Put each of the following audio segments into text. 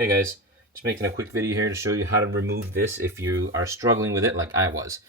Hey guys, just making a quick video here to show you how to remove this if you are struggling with it like I was.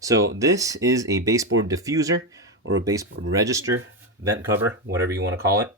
So this is a baseboard diffuser or a baseboard register, vent cover, whatever you want to call it.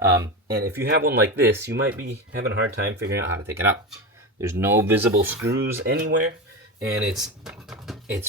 And if you have one like this, you might be having a hard time figuring out how to take it out. There's no visible screws anywhere, and it's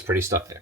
pretty stuck there.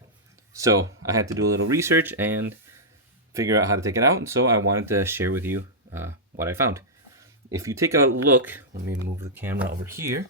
So I had to do a little research and figure out how to take it out, and so I wanted to share with you what I found. If you take a look, let me move the camera over here.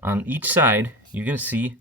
On each side, you're going to see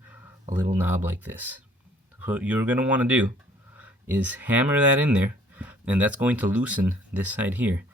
a little knob like this. So what you're going to want to do is hammer that in there, and that's going to loosen this side here.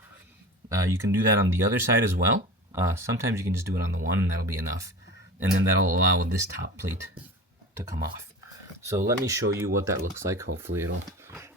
You can do that on the other side as well. Sometimes you can just do it on the one, and that'll be enough. And then that'll allow this top plate to come off. So let me show you what that looks like. Hopefully it'll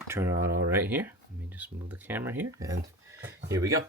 turn out all right here. Let me just move the camera here, and here we go.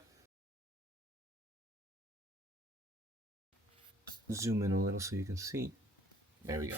Zoom in a little so you can see. There we go.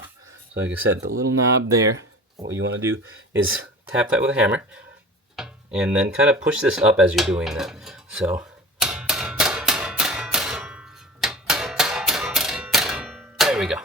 So like I said, the little knob there, what you want to do is tap that with a hammer and then kind of push this up as you're doing that. So there we go.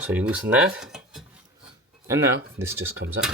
So you loosen that, and now this just comes up.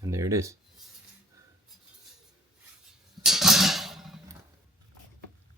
And there it is.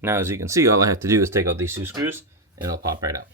Now, as you can see, all I have to do is take out these two screws, and it'll pop right out.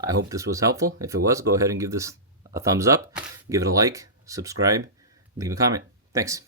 I hope this was helpful. If it was, go ahead and give this a thumbs up, give it a like, subscribe, leave a comment. Thanks.